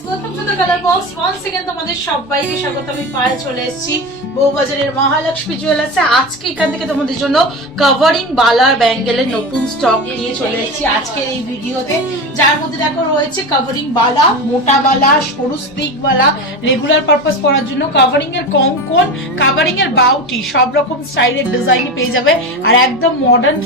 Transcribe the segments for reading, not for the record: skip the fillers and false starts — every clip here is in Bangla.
Guys, welcome to the Colour Box. Once again তোমাদের সবাইকে স্বাগত। আমি পায়ে চলে এসেছি বউবাজারের মহালক্ষ্মী জুয়েলার্সে। আজকে এখান থেকে তোমাদের জন্য কভারিং বালার ব্যাঙ্গেলের নতুন স্টক নিয়ে চলে এসেছি আজকের এই ভিডিওতে, যার মধ্যে দেখো রয়েছে কভারিং বালা, মোটা বালা, সরু স্টিক বালা, রেগুলার পারপাস পরার জন্য কভারিং এর কঙ্কন, কভারিং এর বাউটি, সব রকম স্টাইলের ডিজাইন পেয়ে যাবে। আর একদম মডার্ন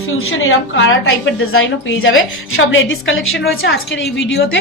ফিউশন এরকম কারা টাইপের ডিজাইনও পেয়ে যাবে। সব লেডিস কালেকশন রয়েছে আজকের এই ভিডিওতে।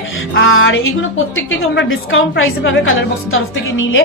আর এইগুলো প্রত্যেকটাই তোমরা ডিসকাউন্ট প্রাইসে পাবে কালার বক্সের তরফ থেকে নিলে।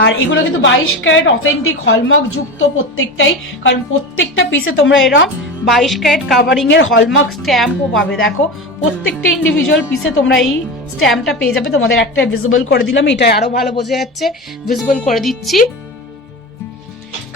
আর এগুলো কিন্তু 22 ক্যারেট অথেন্টিক হলমার্ক যুক্ত প্রত্যেকটাই, কারণ প্রত্যেকটা পিসে তোমরা এরকম 22 ক্যারেট কাভারিং এর হলমার্ক স্ট্যাম্পও পাবে। দেখো প্রত্যেকটা ইন্ডিভিজুয়াল পিসে তোমরা এই স্ট্যাম্পটা পেয়ে যাবে। তোমাদের একটা ভিজিবল করে দিলাম, এটা আরো ভালো বোঝা যাচ্ছে, ভিজিবল করে দিচ্ছি।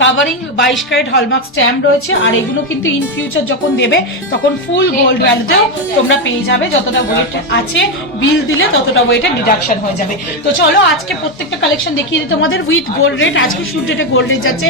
কাভারিং 22 ক্যারেট হলমার্ক স্ট্যাম্প রয়েছে। আর এগুলো কিন্তু ইন ফিউচার যখন দেবে তখন ফুল গোল্ড ভ্যালুতেও তোমরা পেয়ে যাবে। যতটা ওয়েট আছে বিল দিলে ততটা ওয়েটের ডিডাকশন হয়ে যাবে। তো চলো আজকে প্রত্যেকটা কালেকশন দেখিয়ে দিই তোমাদের উইথ গোল্ড রেট। আজকে শুট রেটে গোল্ড রেট যাচ্ছে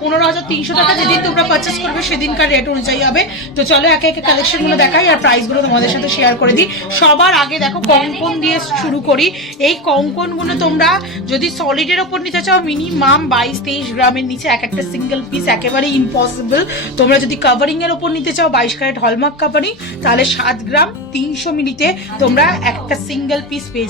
15,300 টাকা। যেদিন তোমরা পারচেস করবে সেদিনকার রেট অনুযায়ী হবে। তো চলো একে একে কালেকশন গুলো দেখাই আর প্রাইস গুলো তোমাদের সাথে শেয়ার করে দিই। সবার আগে দেখো কঙ্কন দিয়ে শুরু করি। এই কঙ্কন গুলো তোমরা যদি সলিডের ওপর নিতে চাও মিনিমাম 22-23 গ্রামের নিচে এক একটা সিঙ্গেল পিস একেবারে ইম্পসিবল। তোমরা যদি কভারিং এর উপর নিতে চাও 22 ক্যারেট হলমার্ক কভারিং, তাহলে 7 গ্রাম 300 মিলিতে তোমরা একটা সিঙ্গেল পিস পেয়ে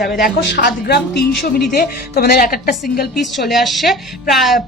যাবে। দেখো 7 গ্রাম 300 মিলিতে তোমাদের এক একটা সিঙ্গেল পিস চলে আসছে।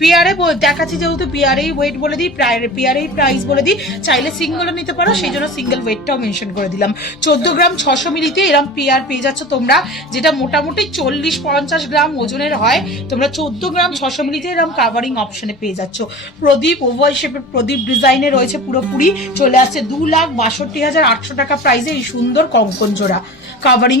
পিয়ারে দেখাচ্ছি যেহেতু পিয়ারেই ওয়েট বলে দিই, পিয়ারেই প্রাইস বলে দিই। চাইলে সিঙ্গেলও নিতে পারো, সেই জন্য সিঙ্গেল ওয়েটটাও মেনশন করে দিলাম। 14 গ্রাম 600 মিলিতে এরকম পিয়ার পেয়ে যাচ্ছ তোমরা, যেটা মোটামুটি 40-50 গ্রাম ওজনের হয়। তোমরা 14 গ্রাম 600 মিলিতে এরকম কাভারিং অপশনে পেয়ে যাচ্ছ। প্রদীপ ওভাল শেপের প্রদীপ ডিজাইনে রয়েছে, পুরোপুরি চলে আসছে 2,62,800 টাকা প্রাইসে এই সুন্দর কঙ্কন জোড়া কাভারিং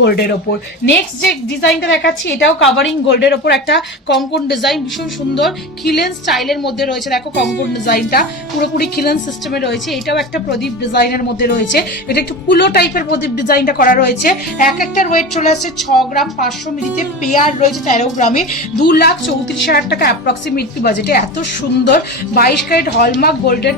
গোল্ডের ওপর। নেক্সট যে ডিজাইনটা দেখাচ্ছি এটাও কাভারিং গোল্ডের ওপর একটা কঙ্কন ডিজাইন, ভীষণ সুন্দর খিলেন স্টাইলের মধ্যে রয়েছে। দেখো কঙ্কন ডিজাইনটা পুরোপুরি খিলেন সিস্টেমে রয়েছে। এটাও একটা প্রদীপ ডিজাইনের মধ্যে রয়েছে। এটা একটু পুলো টাইপের প্রদীপ ডিজাইনটা করা রয়েছে। এক একটার ওয়েট চলে আসছে 6 গ্রাম 500 মিলিতে। পেয়ার রয়েছে 13 গ্রামে, 2,34,000 টাকা অ্যাপ্রক্সিমেটলি বাজেটে। এত সুন্দর 22 ক্যারেট হলমার্ক গোল্ডের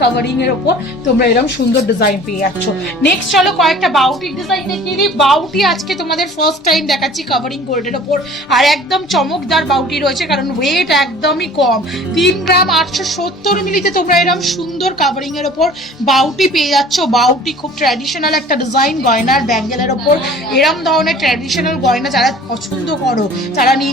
কাভারিং এর ওপর তোমরা এরকম সুন্দর ডিজাইন পেয়ে যাচ্ছ। নেক্সট চলো কয়েকটা বাউটির ডিজাইন দেখিয়ে দিই। বাউটি আজকে তোমাদের ফার্স্ট টাইম দেখাচ্ছি কাভারিং গোল্ডের ওপর। আর একদম চমকদার বাউটি রয়েছে, কারণ ওয়েট একদমই কম। 3 গ্রাম 870 মিলিতে তোমরা এরকম সুন্দর কাভারিং এর ওপর বাউটি পেয়ে যাচ্ছ। বাউটি খুব ট্র্যাডিশনাল একটা ডিজাইন, গয়নার ব্যাঙ্গেলের ওপর এরম ধরনের ট্র্যাডিশনাল গয়না যারা পছন্দ করো তারা নিয়ে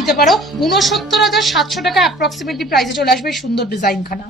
নিতে পারো। 69,700 টাকা অ্যাপ্রক্সিমেটলি প্রাইসে চলে আসবে সুন্দর ডিজাইন খানা।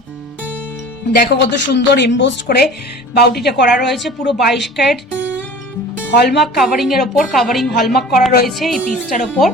দেখো কত সুন্দর এমবোসড করে বাউটিটা করা রয়েছে। পুরো 22 ক্যারেট হলমার্ক কাভারিং এর ওপর কাভারিং হলমার্ক করা রয়েছে। এই পিসটার ওপর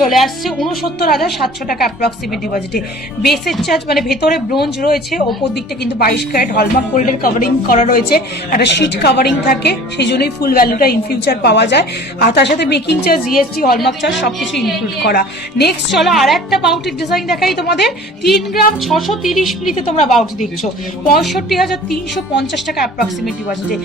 চলে আসছে 69,700 টাকা অ্যাপ্রক্সিমেটলি বাজেটে। বেসের চার্জ মানে ভেতরে ব্রোঞ্জ রয়েছে, ওপর দিকটা কিন্তু 22 ক্যারেট হলমার্ক গোল্ডের কাভারিং করা রয়েছে। একটা শিট কাভারিং থাকে, সেই জন্যই ফুল ভ্যালুটা ইন ফিউচার পাওয়া যায়। আর তার সাথে making charge, GST, hallmark charge সবকিছু ইনক্লুড করা। নেক্সট চলো আর একটা বাউটির ডিজাইন দেখাই তোমাদের। 3 গ্রাম 630 মিলিতে তোমরা বাউটি দেখছো, 65,350 টাকা অ্যাপ্রক্সিমেটলি বাজেটে।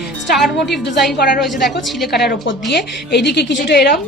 স্টার মোটিভ ডিজাইন করা রয়েছে দেখো ছিলেকাটার ওপর দিয়ে। এইদিকে কিছুটা এরকম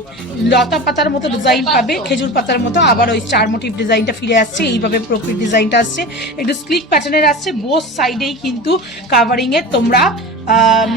লতা পাতার মতো ডিজাইন পাবে, খেজুর পাতার মতো। আবার ওই স্টার মোটিভ ডিজাইনটা ফিরে আসছে, এইভাবে প্রকৃত ডিজাইনটা আসছে, একটু স্লিক প্যাটার্নের আসছে। বোথ সাইডেই কিন্তু কাভারিং এর তোমরা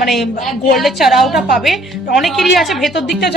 মানে গোল্ডের চারাওটা পাবে। অনেকেরই আছে ভেতর দিকটা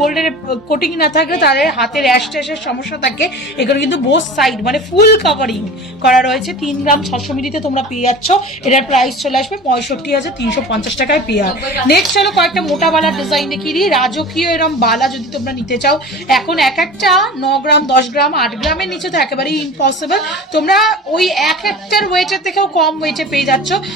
গোল্ডের কোটিং না থাকলে তাদের হাতের অ্যাশ ট্যাশের সমস্যা থাকে। এগুলো কিন্তু বোথ সাইড মানে ফুল কাভারিং করা রয়েছে। 3 গ্রাম 600 মিলিতে তোমরা পেয়ে যাচ্ছ। এটার প্রাইস চলে আসবে 65,350 টাকায় পেয়ার। নেক্সট চলো কয়েকটা মোটা বালার ডিজাইন দেখিয়ে দিই। রাজকীয় এরম বালা যদি তোমরা নিতে চাও, এখন এক একটা 9 গ্রাম 10 গ্রাম 8 গ্রামের নিচে তো একেবারেই ইম্পসিবল। তোমরা ওই এক একটার ওয়েটের থেকেও কম ওয়েটে পেয়ে যাচ্ছ।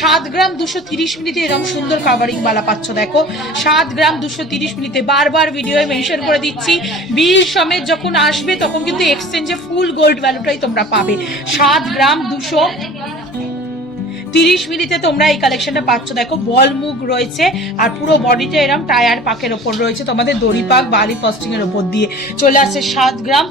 7 গ্রাম 230 মিলিতে এরকম সুন্দর কাভারিং বালা পাচ্ছ। দেখো 7 গ্রাম 230 মিলিতে। বারবার ভিডিওয়ে মেনশন করে দিচ্ছি, বিল সমেত যখন আসবে তখন কিন্তু এক্সচেঞ্জে ফুল গোল্ড ভ্যালুটাই তোমরা পাবে। 7 গ্রাম 230 মিলিতে তোমরা এই কালেকশনটা পাচ্ছ। দেখো বল মুগ রয়েছে আর পুরো বডিটা এরকম টায়ার পাকের ওপর রয়েছে তোমাদের দড়ি পাক বালি ফাস্টিং এর ওপর দিয়ে চলে আসছে। 7 গ্রাম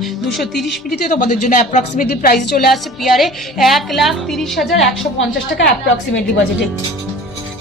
230 মিলিতে তোমাদের জন্য অ্যাপ্রক্সিমেটলি প্রাইসে চলে আসছে পিয়ারে 1,30,150 টাকা অ্যাপ্রক্সিমেটলি বাজেটে।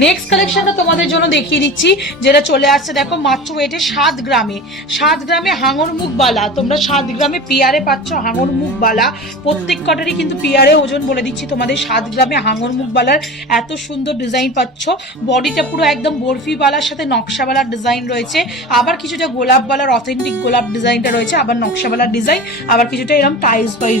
নেক্সট কালেকশনটা তোমাদের জন্য দেখিয়ে দিচ্ছি, যেটা চলে আসছে দেখো মাত্র ওয়েটে 7 গ্রামে। 7 গ্রামে হাঙর মুখ বালা, তোমরা 7 গ্রামে পিয়ারে পাচ্ছ হাঙর মুখ বালা। প্রত্যেক কটারই কিন্তু পিয়ারে ওজন বলে দিচ্ছি তোমাদের। 7 গ্রামে হাঙর মুখ বালার এত সুন্দর ডিজাইন পাচ্ছ। বডিটা পুরো একদম বরফি বালার সাথে নকশাওয়ালার ডিজাইন রয়েছে, আবার কিছুটা গোলাপ বালার অথেন্টিক গোলাপ ডিজাইনটা রয়েছে, আবার নকশাওয়ালার ডিজাইন, আবার কিছুটা এরকম টাইলস ওয়াইজ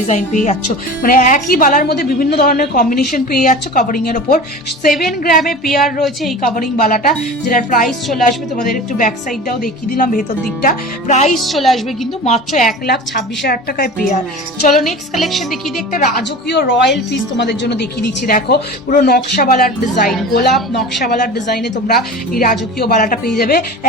ডিজাইন পেয়ে যাচ্ছ। মানে একই বালার মধ্যে বিভিন্ন ধরনের কম্বিনেশন পেয়ে যাচ্ছ কাভারিং এর ওপর। 7 গ্রামে পিয়ার রয়েছে এই কাভারিং বালাটা, যেটার প্রাইস চলে আসবে তোমাদের, একটু ব্যাক সাইডটাও দেখিয়ে দিলাম ভেতর দিকটা, প্রাইস চলে আসবে কিন্তু মাত্র 1,26,000 টাকায় পেয়ার। চলো নেক্সট কালেকশন দেখিয়ে দিই, একটা রাজকীয় রয়্যাল পিস তোমাদের জন্য দেখিয়ে দিচ্ছি। দেখো পুরো নকশাওয়ালার ডিজাইন, গোলাপ নকশাওয়ালার ডিজাইনে তোমরা এই রাজকীয় বালাটা পেয়ে যাবে।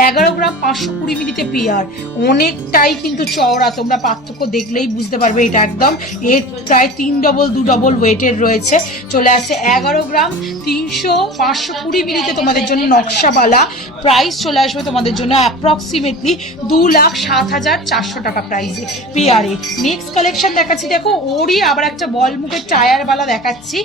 11 গ্রাম 520 মিলিতে পিয়ার, অনেকটাই কিন্তু চওড়া, তোমরা পার্থক্য দেখলেই বুঝতে পারবে। এটা একদম এর প্রায় 3 ডবল 2 ডবল ওয়েটের রয়েছে। চলে আসছে 11 গ্রাম 520 মিলিতে তোমাদের জন্য নকশাওয়ালা, প্রাইস চলে আসবে তোমাদের জন্য অ্যাপ্রক্সিমেটলি 2,07,400 টাকা প্রাইসে পেয়ারে। নেক্সট কালেকশন দেখাচ্ছি, দেখো ওরই আবার একটা বল মুখের টায়ার বালা দেখাচ্ছি,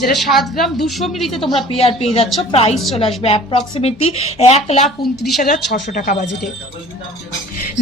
যেটা 7 গ্রাম 200 মিলিতে তোমরা পেয়ার পেয়ে যাচ্ছ। প্রাইস চলে আসবে অ্যাপ্রক্সিমেটলি 1,29,600 টাকা বাজেটে।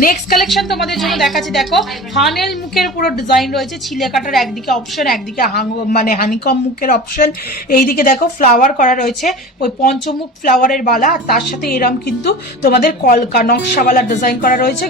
নেক্সট কালেকশন তোমাদের জন্য দেখাচ্ছি, দেখো ফানেল মুখের পুরো ডিজাইন রয়েছে, ছিলে কাটার একদিকে অপশন, একদিকে মানে হানিকম মুখের অপশন, এইদিকে দেখো ফ্লাওয়ার করা রয়েছে, ওই পঞ্চমুখ ফ্লাওয়ারের বালা, আর তার সাথে এরম কিন্তু তোমাদের কলকা নকশাওয়ালা ডিজাইন করা রয়েছে,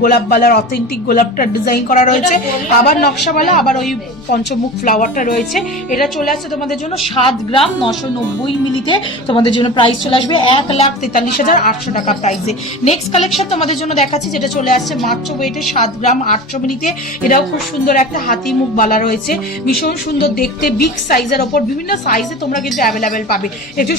গোলাপ বালার অথেন্টিক গোলাপটার ডিজাইন করা রয়েছে, আবার নকশাওয়ালা, আবার ওই পঞ্চমুখ ফ্লাওয়ারটা রয়েছে। এটা চলে আসছে তোমাদের জন্য 7 গ্রাম 990 মিলিতে, তোমাদের জন্য প্রাইস চলে আসবে 1,43,800 টাকা প্রাইসে। নেক্সট কালেকশন তোমাদের জন্য দেখাচ্ছি, যেটা চলে আসছে মাত্র ওয়েটে 7 গ্রাম 800 মিলিতে। এটাও খুব সুন্দর একটা হাতি মুখ বালা রয়েছে, ভীষণ সুন্দর দেখতে, বিগ সাইজের ওপর, বিভিন্ন সাইজে তোমরা কিন্তু অ্যাভেলেবেল পাবে। একটু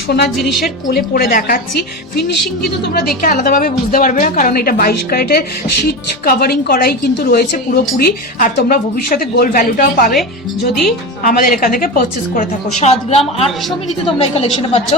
সোনার জিনিসের কোলে পরে দেখাচ্ছি, ফিনিশিং কিন্তু তোমরা দেখে আলাদাভাবে বুঝতে পারবে না, কারণ এটা 22 ক্যারেটের শীট কাভারিং করাই কিন্তু রয়েছে পুরোপুরি, আর তোমরা ভবিষ্যতে গোল্ড ভ্যালুটাও পাবে যদি আমাদের এখান থেকে পারচেস করে থাকো। 7 গ্রাম 800 মিলিতে তোমরা এই কালেকশনে পাচ্ছ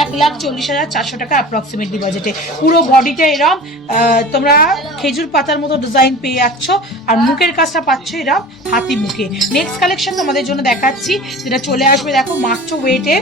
1,40,400 টাকা অ্যাপ্রক্সিমেটলি বাজেটে। পুরো বডিটা এরম তোমরা খেজুর পাতার মতো ডিজাইন পেয়ে যাচ্ছ, আর মুখের কাজটা পাচ্ছ এরম হাতি মুখে। নেক্সট কালেকশন তোমাদের জন্য দেখাচ্ছি, যেটা চলে আসবে দেখো মাত্র ওয়েটে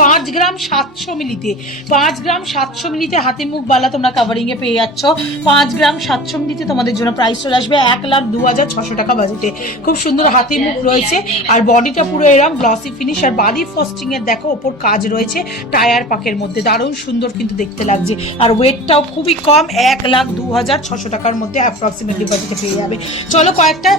5 গ্রাম 700 মিলিতে। 5 গ্রাম 700 মিলিতে হাতি মুখ বালা তোমরা কাভারিং এ পেয়ে যাচ্ছ। 5 গ্রাম 700 মিলিতে তোমাদের জন্য প্রাইস চলে আসবে 1,02,600 টাকা বাজেটে। খুব সুন্দর হাতি মুখ রয়েছে, আর বডিটা পুরো এরকম গ্লসি ফিনিশ, আর বালি ফস্টিং এর দেখো ওপর কাজ রয়েছে টায়ার পাকের মধ্যে, দারুণ সুন্দর কিন্তু দেখতে লাগছে, আর ওয়েটটাও খুবই কম, 1,02,600 টাকার মধ্যে অ্যাপ্রক্সিমেটলি বাজেটে পেয়ে যাবে। চলো কয়েকটা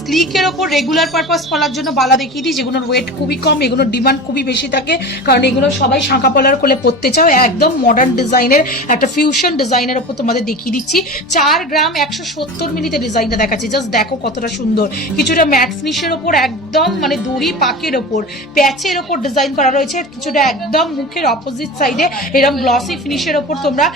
স্লিকের ওপর রেগুলার পারপাস পলার জন্য বালা দেখিয়ে দিই, যেগুলোর ওয়েট খুবই কম, এগুলোর ডিমান্ড খুবই বেশি থাকে, কারণ এগুলো সবাই শাঁখা পলার কোলে পড়তে চাও। একদম মডার্ন ডিজাইনের একটা ফিউশন ডিজাইনের উপর তোমাদের দেখিয়ে দিচ্ছি। 4 গ্রাম 170 মিলিতে ডিজাইনটা দেখাচ্ছি, জাস্ট দেখো কতটা সুন্দর, কিছুটা ম্যাট ফিনিশের ওপর একদম মানে দড়ি পাকের ওপর প্যাচের ওপর ডিজাইন করা রয়েছে, কিছুটা একদম মুখের অপোজিট সাইডে এরকম গ্লসি ফিনিশের ওপর তোমরা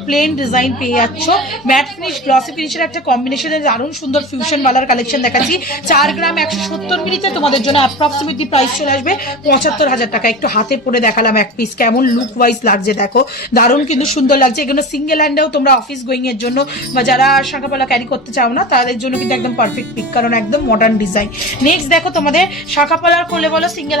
প্লেন ডিজাইন পেয়ে যাচ্ছ। ম্যাট ফিনিশ গ্লসি ফিনিশের একটা কম্বিনেশনের দারুণ সুন্দর ফিউশন বালার কালেকশন দেখাচ্ছি। 4 গ্রাম 170 মিলিতে তোমাদের জন্য অ্যাপ্রক্সিমেটলি প্রাইস চলে আসবে 75,000 টাকা। একটু হাতে পরে দেখালাম এক পিস, কেমন লুক ওয়াইজ লাগছে দেখো, দারুণ কিন্তু সুন্দর লাগছে। এগুলো সিঙ্গেল হ্যান্ডেও তোমরা অফিস গোয়িং এর জন্য বা যারা শাঁখাপালা ক্যারি করতে চাও না তাদের জন্য কিন্তু একদম পারফেক্ট পিক, কারণ একদম মডার্ন ডিজাইন। নেক্সট দেখো তোমাদের শাঁখাপালার করলে বলো সিঙ্গেল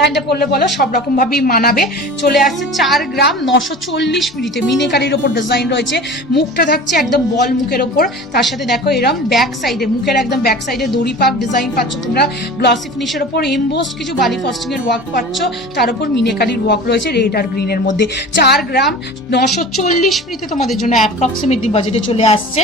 হ্যান্ডে পড়লে বলো সব রকম ভাবেই মানাবে। চলে আসছে 4 গ্রাম 940 মিলিতে, মিনেকারির ওপর ডিজাইন রয়েছে, মুখটা থাকছে একদম বল মুখের ওপর, তার সাথে দেখো এরম ব্যাক সাইডে মুখের একদম ব্যাক সাইডে দড়ি পাক ডিজাইন পাচ্ছ তোমরা, গ্লসি ফিনিশের ওপর এমবোসড কিছু বালি ফস্টিং এর ওয়ার্ক পাচ্ছ, তার উপর মিনেকারির ওয়ার্ক রয়েছে রেড আর গ্রিনের মধ্যে। 4 গ্রাম 940 মিলিতে তোমাদের জন্য অ্যাপ্রক্সিমেটলি বাজেটে চলে আসছে।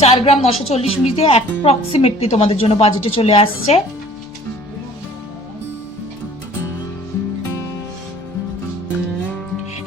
4 গ্রাম 940 মিলিতে অ্যাপ্রক্সিমেটলি তোমাদের জন্য বাজেটে চলে আসছে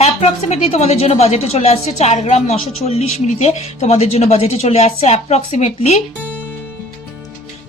অ্যাপ্রক্সিমেটলি তোমাদের জন্য বাজেটে চলে আসছে 4 গ্রাম 940 মিলিতে তোমাদের জন্য বাজেটে চলে আসছে অ্যাপ্রক্সিমেটলি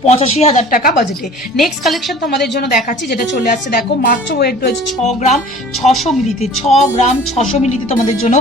85,000 টাকা বাজেটে। নেক্সট কালেকশন তোমাদের জন্য দেখাচ্ছি, যেটা চলে আসছে দেখো মাত্র ওয়েট রয়েছে 6 গ্রাম 600 মিলিতে। 6 গ্রাম 600 মিলিতে তোমাদের জন্য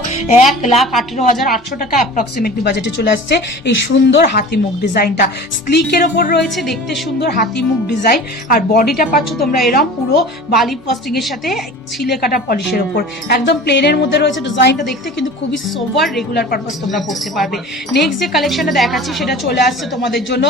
1,18,800 টাকা অ্যাপ্রক্সিমেটলি বাজেটে চলে আসছে এই সুন্দর হাতি মুখ ডিজাইনটা। স্লিকের ওপর রয়েছে দেখতে সুন্দর হাতি মুখ ডিজাইন, আর বডিটা পাচ্ছ তোমরা এরম পুরো বালি ফস্টিং এর সাথে ছিলে কাটা পলিশের ওপর, একদম প্লেনের মধ্যে রয়েছে ডিজাইনটা দেখতে কিন্তু খুবই সোভার, রেগুলার পারপাস তোমরা পড়তে পারবে। নেক্সট যে কালেকশনটা দেখাচ্ছি সেটা চলে আসছে তোমাদের জন্য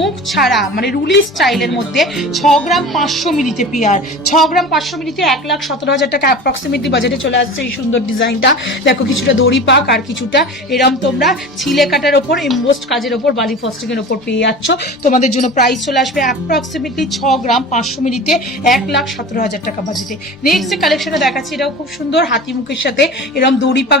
মুখ ছাড়া মানে রুলি স্টাইলের মধ্যে 6 গ্রাম 500 মিলিতে পেয়ার, 6 গ্রাম 500 মিলিতে 1,17,000 টাকা অ্যাপ্রক্সিমেটলি বাজেটে চলে আসছে এই সুন্দর ডিজাইনটা। দেখো কিছুটা দড়ি পাক আর কিছুটা এরম তোমরা ছিলে কাটার ওপর এমবোস্ট কাজের ওপর বালি ফস্টিং এর ওপর পেয়ে যাচ্ছ। তোমাদের জন্য প্রাইস চলে আসবে অ্যাপ্রক্সিমেটলি 6 গ্রাম 500 মিলিতে 1,17,000 টাকা বাজেটে। নেক্সট যে কালেকশনটা দেখাচ্ছি এটাও খুব সুন্দর, হাতি মুখের সাথে এরকম দড়ি পাক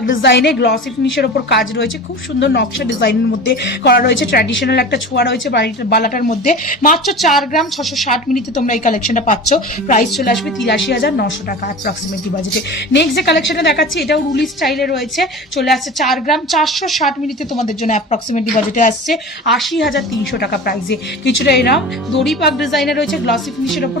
ডিজাইনে গ্লসি ফিনিশের ওপর কাজ রয়েছে, খুব সুন্দর নকশা ডিজাইনের মধ্যে করা রয়েছে, ট্র্যাডিশনাল একটা ছোঁয়া রয়েছে বালাটার মধ্যে। মাত্র 4 গ্রাম 660 মিলিতে তোমরা এই কালেকশনটা পাচ্ছ। প্রাইস চলে আসবে 83,900 টাকা অ্যাপ্রক্সিমেটলি বাজেটে। নেক্সট যে কালেকশনটা দেখাচ্ছি এটাও রুলি স্টাইলে রয়েছে, চলে আসছে 4 গ্রাম 460 মিলিতে তোমাদের জন্য অ্যাপ্রক্সিমেটলি বাজেটে আসছে 80,300 টাকা প্রাইসে। কিছুটা এরকম দড়ি পাক ডিজাইনে রয়েছে গ্লসি ফিনিশের ওপর,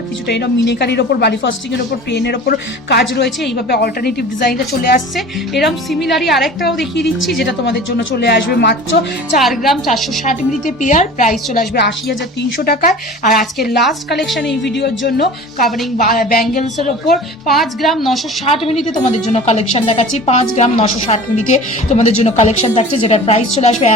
কিছুটা এরকম মিনেকারির ওপর বালি ফস্টিং এর ওপর পেনের ওপর কাজ রয়েছে। এইভাবে অল্টারনেটিভ ডিজাইনটা চলে আসছে। এরকম সিমিলারই আরেকটাও দেখিয়ে দিচ্ছি যেটা তোমাদের জন্য চলে আসবে মাত্র 4 গ্রাম 460 মিলিতে পেয়ার, প্রাইস চলে আসবে 80,300 টাকায়। আর আজকের লাস্ট কালেকশন এই ভিডিওর জন্য কাভারিং ব্যাঙ্গেলস এর ওপর 5 গ্রাম 960 মিলিতে তোমাদের জন্য কালেকশন দেখাচ্ছি। 5 গ্রাম 960 মিলিতে তোমাদের জন্য কালেকশন থাকছে, যেটার প্রাইস চলে আসবে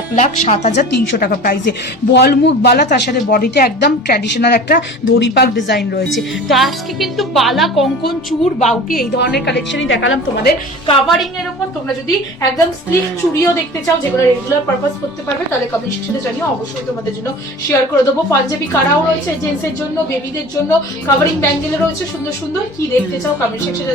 1,07,300 টাকা প্রাইসে। বল মুখ বালা, তার সাথে বডিতে একদম ট্র্যাডিশনাল একটা দড়ি পাক ডিজাইন রয়েছে। তো আজকে কিন্তু বালা, কঙ্কন, চূড়, বাউটি এই ধরনের কালেকশনই দেখালাম তোমাদের। কাভারিং এর উপর তোমরা যদি একদম স্লিক চুড়িও দেখতে চাও যেগুলো রেগুলার পারপাস করতে পারবে তাহলে কমেন্ট সেকশনে জানিও, অবশ্যই তোমাদের জন্য শেয়ার করে দেবো। পাঞ্জাবি কারাও রয়েছে জেন্টসের জন্য, বেবিদের জন্য কাভারিং ব্যাঙ্গেল রয়েছে সুন্দর সুন্দর। কি দেখতে চাও কমেন্ট সেকশনে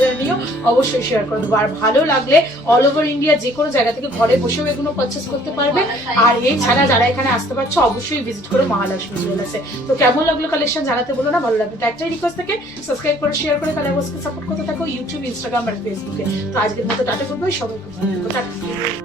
জানিও, অবশ্যই শেয়ার করে দেবো। আর ভালো লাগলে অল ওভার ইন্ডিয়া যে কোনো জায়গা থেকে ঘরে বসেও এগুলো পারচেস করতে পারবে। আর এছাড়া যারা এখানে আসতে পারছো অবশ্যই ভিজিট করো মহালক্ষ্মী জুয়েলার্সে। তো কেমন লাগলো কালেকশন জানাতে বলো না, ভালো লাগবে তো একটাই রিকোয়েস্ট থেকে সাবস্ক্রাইব করে শেয়ার করে কালাবসকে সাপোর্ট করতে থাকো ইউটিউব, ইনস্টাগ্রাম আর ফেসবুকে। তো আজকের মতো টাটা করবো, সবাই খুব ভালো থাকো, টাটা।